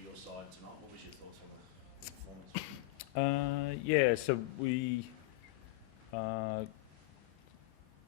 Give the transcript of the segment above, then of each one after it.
for your side tonight. What was your thoughts on the performance? So we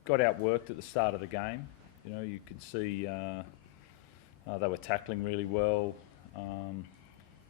got outworked at the start of the game. You know, you could see they were tackling really well.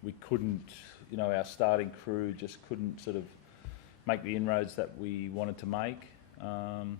We couldn't, you know, our starting crew just couldn't sort of make the inroads that we wanted to make. And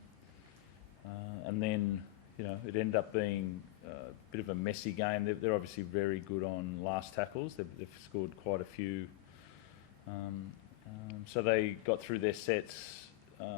then, you know, it ended up being a bit of a messy game. They're obviously very good on last tackles. They've scored quite a few. So they got through their sets,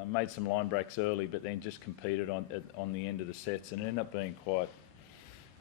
made some line breaks early, but then just competed on the end of the sets, and it ended up being quite,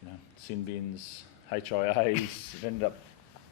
you know, sin bins, HIAs. It ended up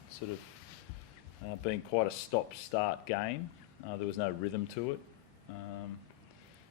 sort of being quite a stop-start game. There was no rhythm to it.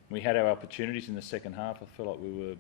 We had our opportunities in the second half. I felt like we were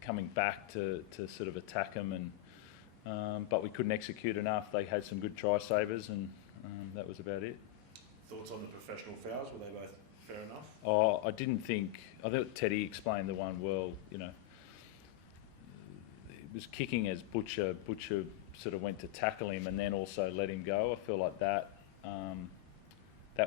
coming back to sort of attack them, and but we couldn't execute enough. They had some good try savers, and that was about it. Thoughts on the professional fouls? Were they both fair enough? Oh, I thought Teddy explained the one well. You know, it was kicking as Butcher sort of went to tackle him and then also let him go. I feel like that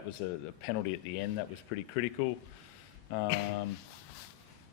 was a penalty at the end that was pretty critical. I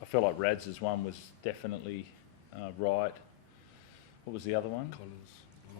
felt like Radz's one was definitely right. What was the other one?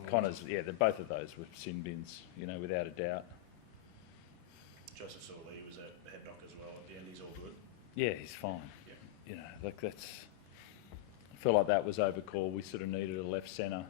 Connor's, yeah, both of those were sin bins, you know, without a doubt. Joseph Sorley was a head knock as well. At the end, he's all good. Yeah, he's fine. Yeah. You know, like that's. I feel like that was overcall. We sort of needed a left centre.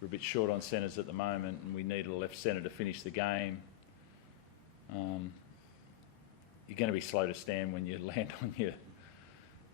We're a bit short on centres at the moment, and we needed a left centre to finish the game. You're going to be slow to stand when you land on your.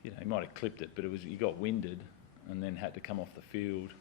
You know, he might have clipped it, but he got winded, and then had to come off the field.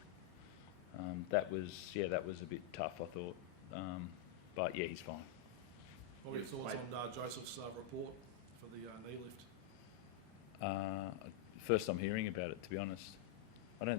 That was a bit tough, I thought. But yeah, he's fine. What were your thoughts on Joseph's report for the knee lift? First I'm hearing about it, to be honest. Yeah,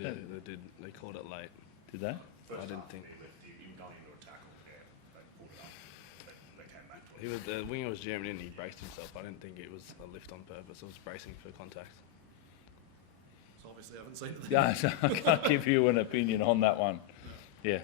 they did. They called it late. Did they? I didn't think. Him going into a tackle, yeah, they pulled it up. They came back to it. The winger was jamming in, he braced himself. I didn't think it was a lift on purpose. It was bracing for contact. So obviously I haven't seen it. Yeah, so I can't give you an opinion on that one. Yeah.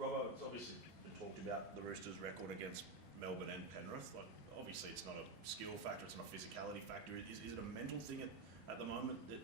Robbo, it's obviously been talked about the Roosters' record against Melbourne and Penrith. Like, obviously it's not a skill factor, it's not a physicality factor. Is it a mental thing at the moment that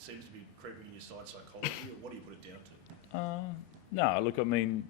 seems to be creeping in your side psychology, or what do you put it down to? No, look, I mean,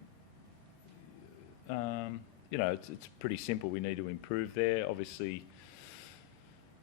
you know, it's pretty simple. We need to improve there. Obviously,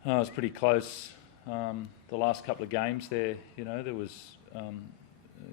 it was pretty close the last couple of games there. You know, there was,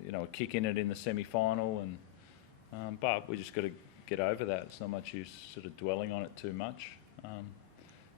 you know, a kick in it in the semi-final, and but we just got to get over that. It's not much use sort of dwelling on it too much.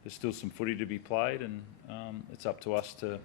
There's still some footy to be played, and it's up to us to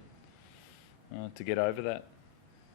get over that.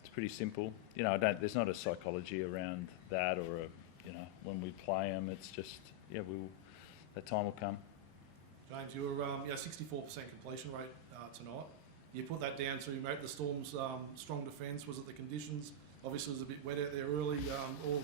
It's pretty simple. You know, there's not a psychology around that, or you know, when we play them, it's just that time will come. James, you were 64% completion rate tonight. You put that down to the Storm's strong defence. Was it the conditions? Obviously, it was a bit wet out there early, or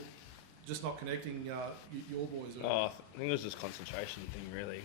just not connecting your boys? I think it was just concentration thing, really.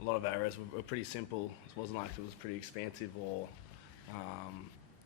A lot of errors were pretty simple. It wasn't like it was pretty expansive or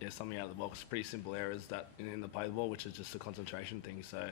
something out of the box. Pretty simple errors that in the play the ball, which is just a concentration thing. So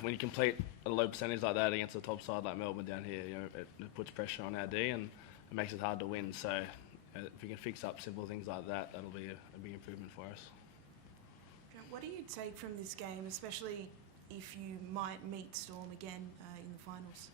when you complete a low percentage like that against a top side like Melbourne down here, you know, it puts pressure on our D and it makes it hard to win. So if we can fix up simple things like that, that'll be a big improvement for us. What do you take from this game, especially if you might meet Storm again in the finals?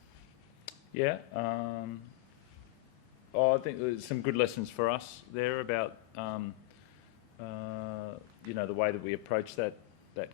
Yeah, I think there's some good lessons for us there about you know, the way that we approach that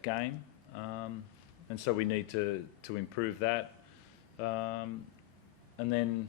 game, and so we need to improve that, and then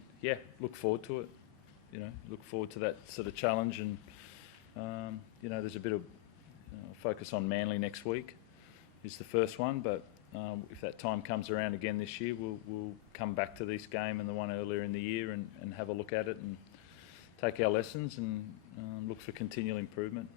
look forward to it. You know, look forward to that sort of challenge, and you know, there's a bit of focus on Manly next week is the first one, but if that time comes around again this year, we'll come back to this game and the one earlier in the year and have a look at it and take our lessons and look for continual improvement.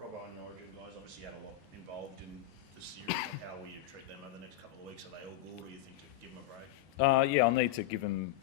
Robbo and Origin guys obviously had a lot involved in the series. How will you treat them over the next couple of weeks? Are they all good, or do you think to give them a break? Yeah, I'll need to give them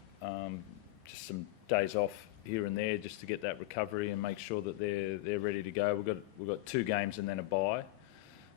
just some days off here and there just to get that recovery and make sure that they're ready to go. We've got 2 games and then a bye,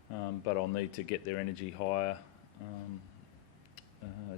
but I'll need to get their energy higher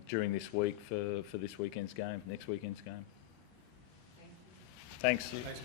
during this week for this weekend's game, next weekend's game. Thanks. Thanks.